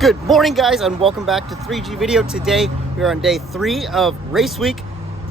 Good morning, guys, and welcome back to 3G Video. Today we are on day 3 of race week,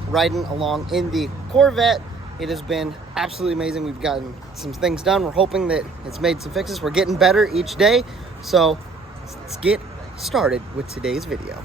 riding along in the Corvette. It has been absolutely amazing. We've gotten some things done. We're hoping that it's made some fixes. We're getting better each day. So let's get started with today's video.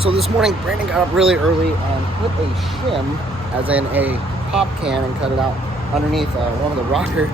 So this morning, Brandon got up really early and put a shim, as in a pop can, and cut it out underneath one of the rockers.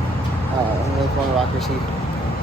He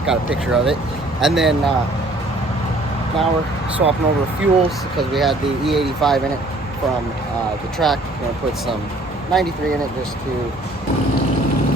got a picture of it. And then now we're swapping over fuels because we had the E85 in it from the track. We're going to put some 93 in it just to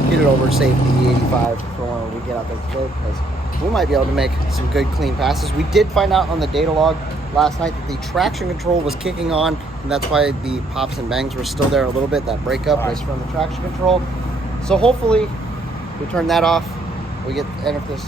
get it over, save the E85 for when we get out there today, because we might be able to make some good clean passes. We did find out on the data log last night that the traction control was kicking on, and that's why the pops and bangs were still there a little bit. That breakup was from the traction control. So hopefully we turn that off. And if this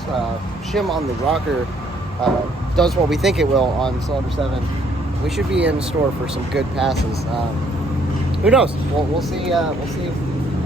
shim on the rocker does what we think it will on cylinder 7, we should be in store for some good passes. Who knows? We'll see. We'll see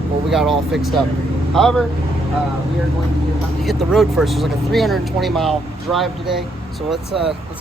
what we got all fixed up. However, we are going to have to hit the road first. There's like a 320-mile drive today, so let's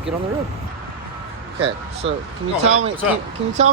get on the road. Okay, so can you tell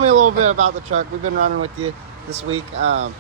me a little bit about the truck? We've been running with you this week. You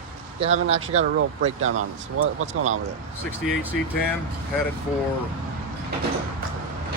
haven't actually got a real breakdown on it. So what's going on with it? 68 C10, had it for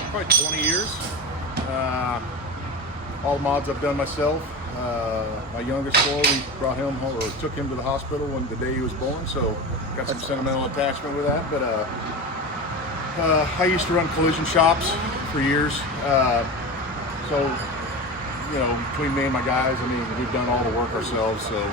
probably 20 years. All the mods I've done myself. My youngest boy, we brought him home, or took him to the hospital when the day he was born, so got some sentimental attachment with that. But I used to run collision shops for years. So, you know, between me and my guys, I mean, we've done all the work ourselves. So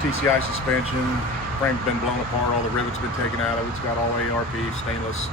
TCI suspension, frame's been blown apart, all the rivets been taken out of it. It's got all ARP, stainless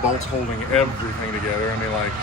bolts holding everything together. I mean, like,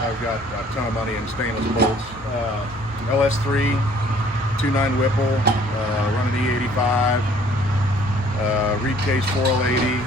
I've got a ton of money in stainless bolts. LS3, 2.9 Whipple, running E85, reed case 4L80,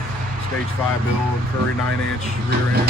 stage 5 build, Curry 9-inch rear end,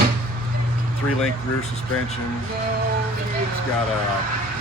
3-link rear suspension. It's got a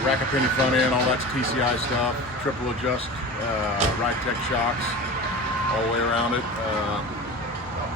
racket pinion front end, all that's TCI stuff, triple adjust Racetrack shocks all the way around it.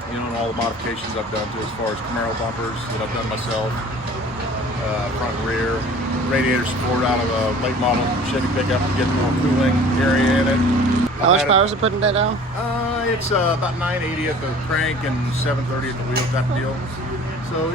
You know, and all the modifications I've done to as far as Camaro bumpers that I've done myself, front and rear, radiator support out of a late model Chevy pickup to get more cooling area in it. How much power is it putting that down? It's about 980 at the crank and 730 at the wheel type of deal. So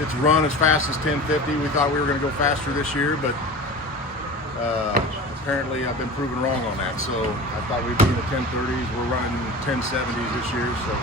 it's run as fast as 1050. We thought we were going to go faster this year, but apparently I've been proven wrong on that. So I thought we'd be in the 1030s. We're running 1070s this year, so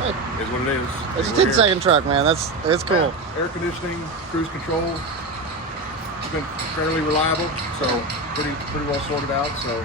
hey, is what it is. It's a 10-second truck, man. It's cool. Yeah, air conditioning, cruise control. It's been fairly reliable, so pretty well sorted out. So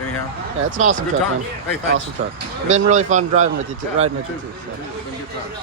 anyhow, yeah, it's an awesome good truck, times. man. Hey, thanks. Awesome truck. It's been really fun driving with you, riding with you too. So. It's been good times.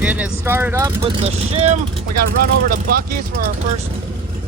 Getting it started up with the shim. We got to run over to Buc-ee's for our first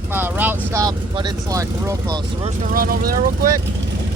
route stop, but it's like real close. So we're just gonna run over there real quick,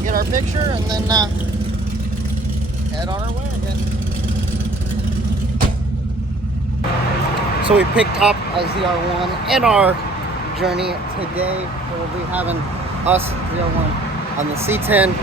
get our picture, and then head on our way again. So we picked up a ZR1 in our journey today. We'll be having us ZR1 on the C10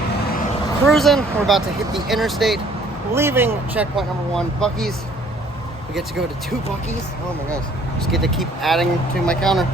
cruising. We're about to hit the interstate, leaving checkpoint number 1, Buc-ee's. We get to go to 2 Buc-ee's. Oh my gosh. Just get to keep adding to my counter.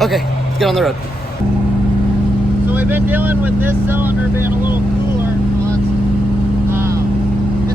Okay, let's get on the road. So we've been dealing with this cylinder being a little cooler.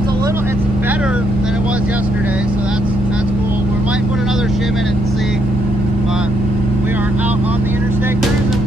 Well, it's better than it was yesterday, so that's cool. We might put another shim in it and see. But we are out on the interstate cruising.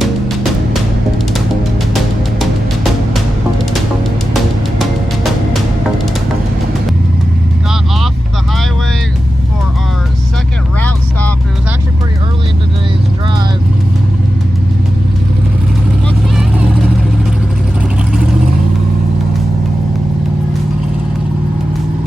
Got off the highway for our second route stop. It was actually pretty early in today's drive.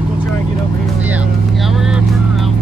We'll try and get over here. Yeah, we're gonna turn around.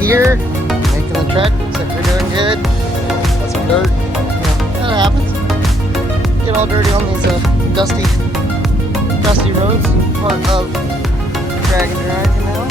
here, making the trek. Looks like we're doing good. Got some dirt. That happens. Get all dirty on these dusty roads. Part of drag and drag now.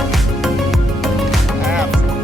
Absolutely.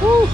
Woo.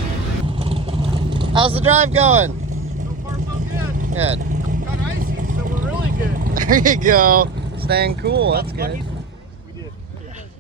How's the drive going? So far, so good. Good. Got icy, so we're really good. There you go. Staying cool. That's good. We did.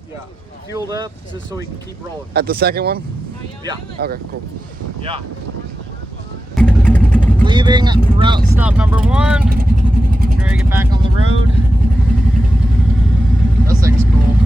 Yeah. Fueled up just so we can keep rolling. At the second one? Yeah. Okay, cool. Yeah. Leaving route stop number 1. Ready to get back on the road. This thing's cool.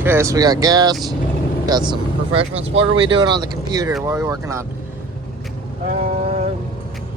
Okay, so we got gas, got some refreshments. What are we doing on the computer? What are we working on?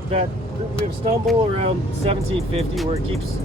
That we have stumble around 1750 where it keeps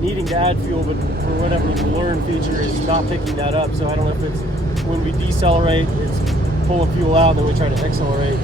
needing to add fuel, but for whatever the learn feature is not picking that up. So I don't know if it's when we decelerate, it's pulling fuel out, and then we try to accelerate,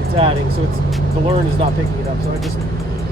it's adding. So it's the learn is not picking it up. So I just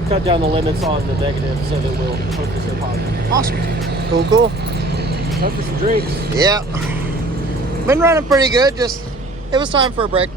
cut down the limits on the negative so that we'll focus on positive. Awesome. Cool, cool. Time for some drinks. Yeah. Been running pretty good. Just, it was time for a break.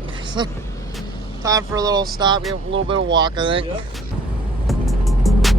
Time for a little stop, get a little bit of walk, I think. Yep.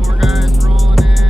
More guys rolling in.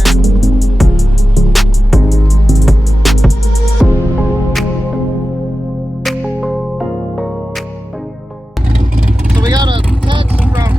So we got a text from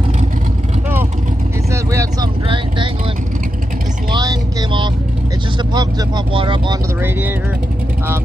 Phil. He said we had something dangling. This line came off. It's just a pump to pump water up onto the radiator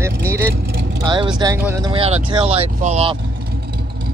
if needed. It was dangling, and then we had a tail light fall off.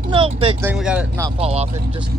No big thing, we got it not fall off, it just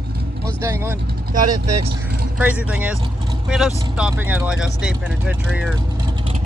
was dangling. Got it fixed. Crazy thing is, we ended up stopping at like a state penitentiary or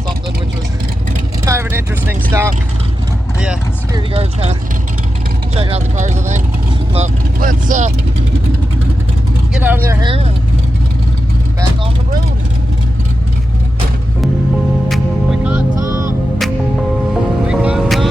something, which was kind of an interesting stop. Yeah, security guards kind of checking out the cars, I think. But let's get out of their hair and back on the road. We got Tom. We got Tom.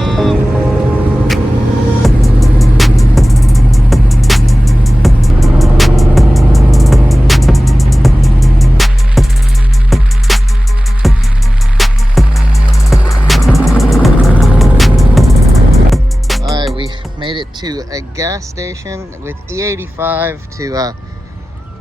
Made it to a gas station with E85 to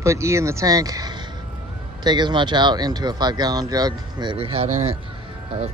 put E in the tank, take as much out into a 5-gallon jug that we had in it.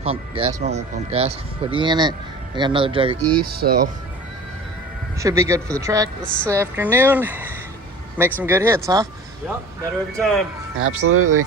Pump gas, normal pump gas, put E in it. We got another jug of E, so should be good for the track this afternoon. Make some good hits, huh? Yep, better every time. Absolutely.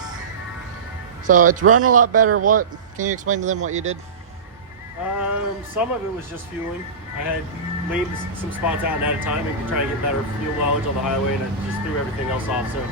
So it's running a lot better. What can you explain to them what you did? Some of it was just fueling. I had leaned some spots out and out of timing to try and get better fuel mileage on the highway, and I just threw everything else off. So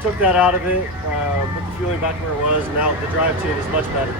took that out of it, put the fueling back where it was, and now the drive chain is much better.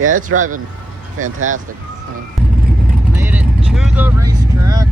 Yeah, it's driving fantastic. Made it to the racetrack.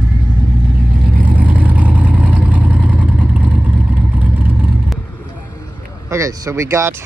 Okay, so we got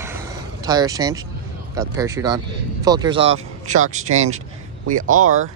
tires changed, got the parachute on, filters off, shocks changed. We are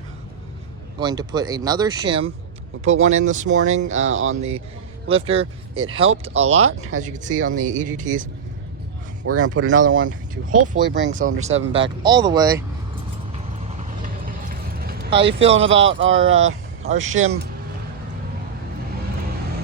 going to put another shim. We put one in this morning on the lifter. It helped a lot, as you can see on the EGTs. We're going to put another one to hopefully bring cylinder 7 back all the way. How you feeling about our shim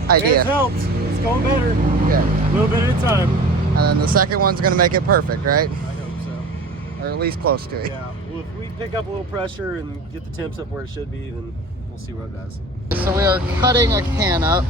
idea? It's helped. It's going better. Good. A little bit at a time. And then the second one's going to make it perfect, right? I hope so. Or at least close to it. Yeah. Well, if we pick up a little pressure and get the temps up where it should be, then we'll see what it does. So we are cutting a can up.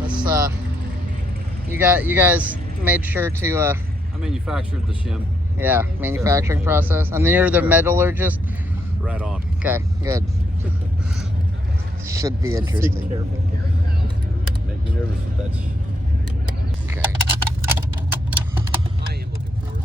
Let's you guys made sure to I manufactured the shim. yeah, manufacturing process. And then you're the metallurgist. Right on. Okay, good. should be Take interesting. careful. Make me nervous with that. Okay. I am looking forward.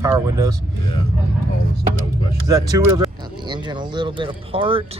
Power windows. Yeah, all this, no question. Is that two-wheel drive? Got the engine a little bit apart.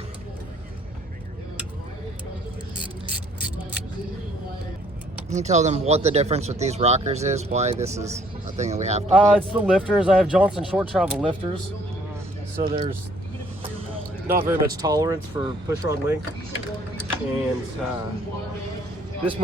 Can you tell them what the difference with these rockers is? Why this is a thing that we have to do? It's the lifters. I have Johnson short travel lifters. So there's not very much tolerance for push rod length. And this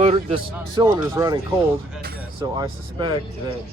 cylinder is running cold. So I suspect that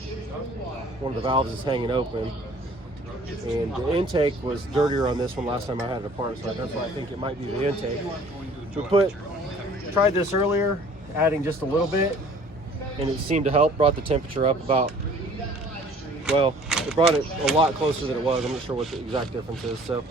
one of the valves is hanging open. And the intake was dirtier on this one last time I had it apart. So that's why I think it might be the intake. Tried this earlier, adding just a little bit, and it seemed to help. Brought the temperature up about, well, it brought it a lot closer than it was. I'm not sure what the exact difference is, so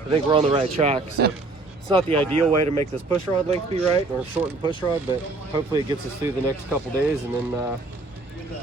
I think we're on the right track. So it's not the ideal way to make this push rod length be right, or shorten push rod, but hopefully it gets us through the next couple days, and then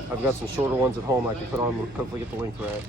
I've got some shorter ones at home I can put on and hopefully get the length right.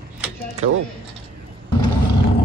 Cool.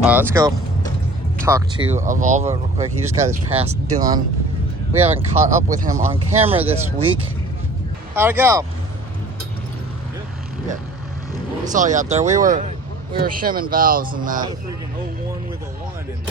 Let's go talk to Evolvo real quick. He just got his pass done. We haven't caught up with him on camera this week. How'd it go? Good. We saw you up there. We were shimming valves and Freaking 01 with a 1 and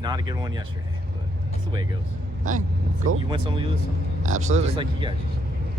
not a good one yesterday, but that's the way it goes. Hey, cool. You win some, you lose some. Absolutely. Just like you guys,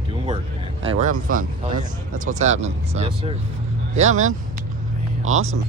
doing work, man. Hey, we're having fun. Hell yeah. That's what's happening. So Yes, sir. yeah, man. Awesome.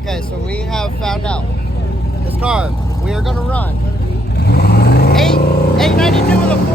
Okay, so we have found out this car we are gonna run 892 with a 4.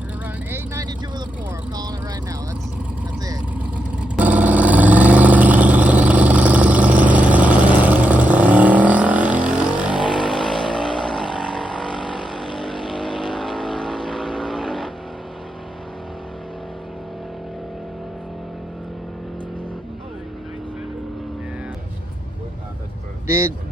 We're gonna run an 892 with a 4. I'm calling it right now. That's it.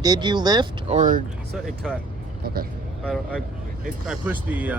Did you lift or? So it cut. Okay. I pushed the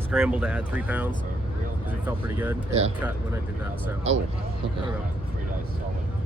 scramble to add 3 pounds because it felt pretty good. Yeah. It cut when I did that, so Oh. I don't Okay. know.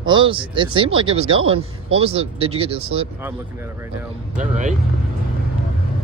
Well, it seemed like it was going. What was the? Did you get to the slip? I'm looking at it right now. Is that right?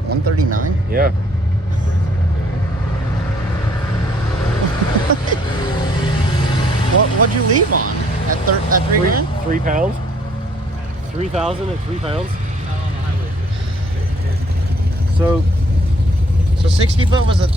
139. Yeah. What'd you leave on? At 3 grand? 3 pounds. 3,000 at 3 pounds. So 60 foot was a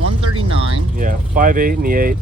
139. yeah, 5.8 in the 8.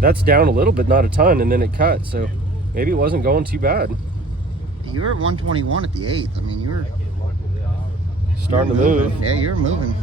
That's down a little bit, not a ton, and then it cut. So maybe it wasn't going too bad. You were at 121 at the 8th. I mean, you were Starting to move. Yeah, you were moving.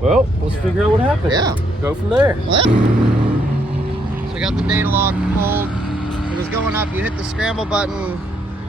Well, let's figure out what happened. Yeah. Go from there. Well, so we got the data log pulled. It was going up. You hit the scramble button.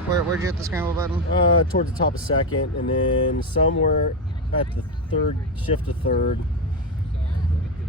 Where'd you hit the scramble button? Towards the top of second, and then somewhere at the third, shift to third,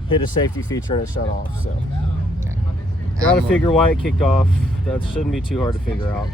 hit a safety feature and it shut off. So, Okay. got to And figure why it kicked off. That shouldn't be too hard to figure out.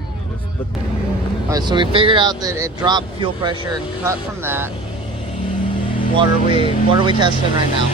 But all right, so we figured out that it dropped fuel pressure and cut from that. What are we testing right now?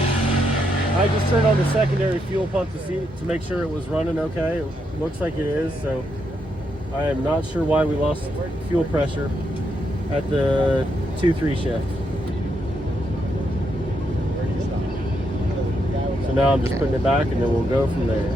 I just turned on the secondary fuel pump to make sure it was running okay. It looks like it is. So, I am not sure why we lost fuel pressure at the 2-3 shift. So now I'm just putting it back and then we'll go from there.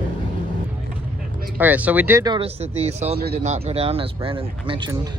Okay, so we did notice that the cylinder did not go down, as Brandon mentioned.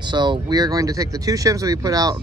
So we are going to take the 2 shims that we put out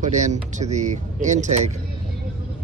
put into the intake,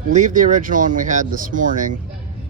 leave the original one we had this morning,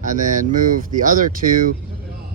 and then move the other 2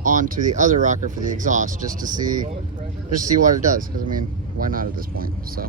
onto the other rocker for the exhaust, just to see what it does. Because I mean, why not at this point? So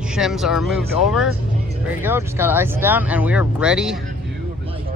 shims are moved over, ready to go. Just gotta ice it down, and we are ready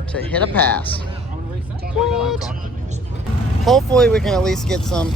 to hit a pass. What? Hopefully we can at least get some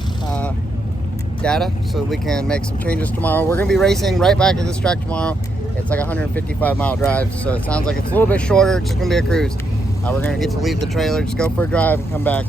data so that we can make some changes tomorrow. We're gonna be racing right back at this track tomorrow. It's like a 155-mile drive, so it sounds like it's a little bit shorter. It's just gonna be a cruise. We're gonna get to leave the trailer, just go for a drive and come back.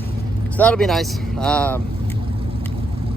So that'll be nice.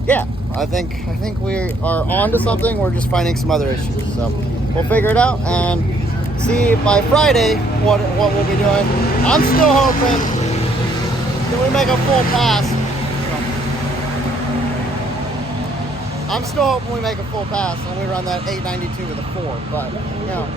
yeah, I think we are on to something. We're just finding some other issues. So we'll figure it out and see by Friday what we'll be doing. I'm still hoping that we make a full pass. I'm still hoping we make a full pass and we run that 892 with a 4. But you know,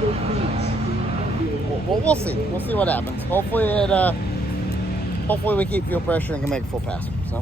we'll see. We'll see what happens. Hopefully we keep fuel pressure and can make a full pass. So.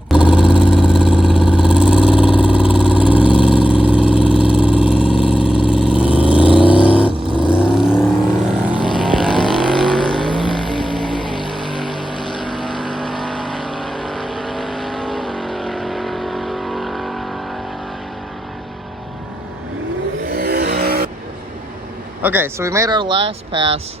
Okay, so we made our last pass.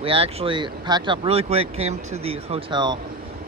We actually packed up really quick, came to the hotel.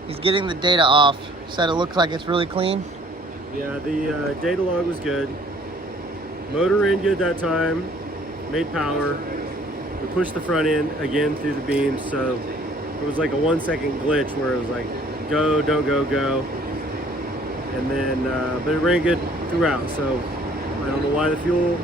He's getting the data off. Said it looks like it's really clean. Yeah, the data log was good. Motor in good that time. Made power. We pushed the front end again through the beams, so it was like a 1 second glitch where it was like go, don't go, go. And then, but it ran good throughout, so I don't know why the fuel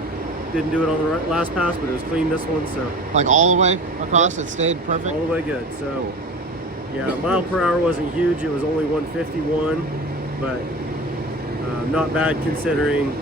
didn't do it on the last pass, but it was clean this one, so. Like all the way across, It stayed perfect? All the way good, so. Yeah, mile per hour wasn't huge, it was only 151, but not bad considering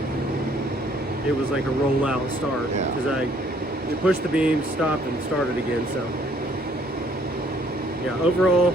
it was like a rollout start. Because we pushed the beam, stopped, and started again, so. Yeah, overall,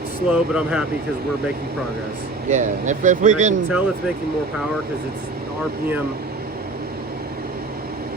it's slow, but I'm happy because we're making progress. Yeah, and if we I can tell it's making more power because it's RPM.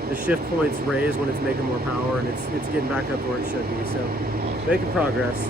The shift point's raised when it's making more power, and it's getting back up where it should be. So making progress.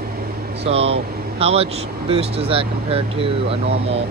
So how much boost does that compare to a normal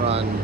run?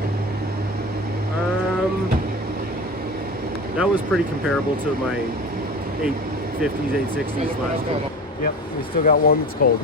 That was pretty comparable to my 850s, 860s last year. Yep, we still got one that's cold.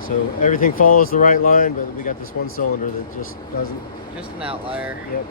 So everything follows the right line, but we got this one cylinder that just doesn't. Just an outlier. Yep.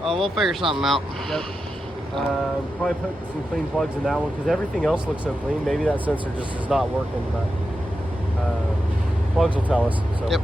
Oh, we'll figure something out. Yep. Probably put some clean plugs in that one because everything else looks so clean. Maybe that sensor just is not working, but plugs will tell us. So. Yep.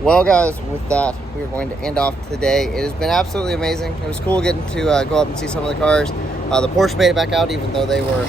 Well, guys, with that, we are going to end off today. It has been absolutely amazing. It was cool getting to go up and see some of the cars. The Porsche made it back out, even though they were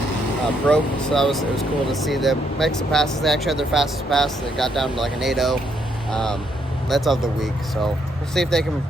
broke. So it was cool to see them make some passes. They actually had their fastest pass. They got down to like an 8.0. That's of the week. So we'll see if they can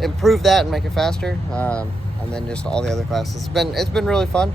improve that and make it faster, and then just all the other classes. It's been really fun.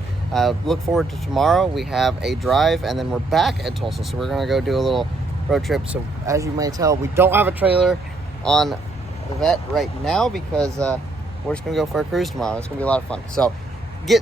Look forward to tomorrow. We have a drive, and then we're back at Tulsa, so we're gonna go do a little road trip. So as you may tell, we don't have a trailer on the Vet right now because we're just gonna go for a cruise tomorrow. It's gonna be a lot of fun. So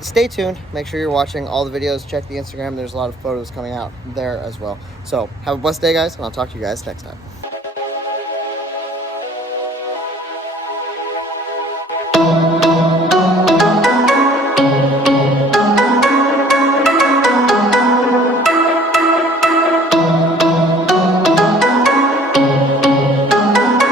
stay tuned. Make sure you're watching all the videos. Check the Instagram. There's a lot of photos coming out there as well. So have a blessed day, guys, and I'll talk to you guys next time.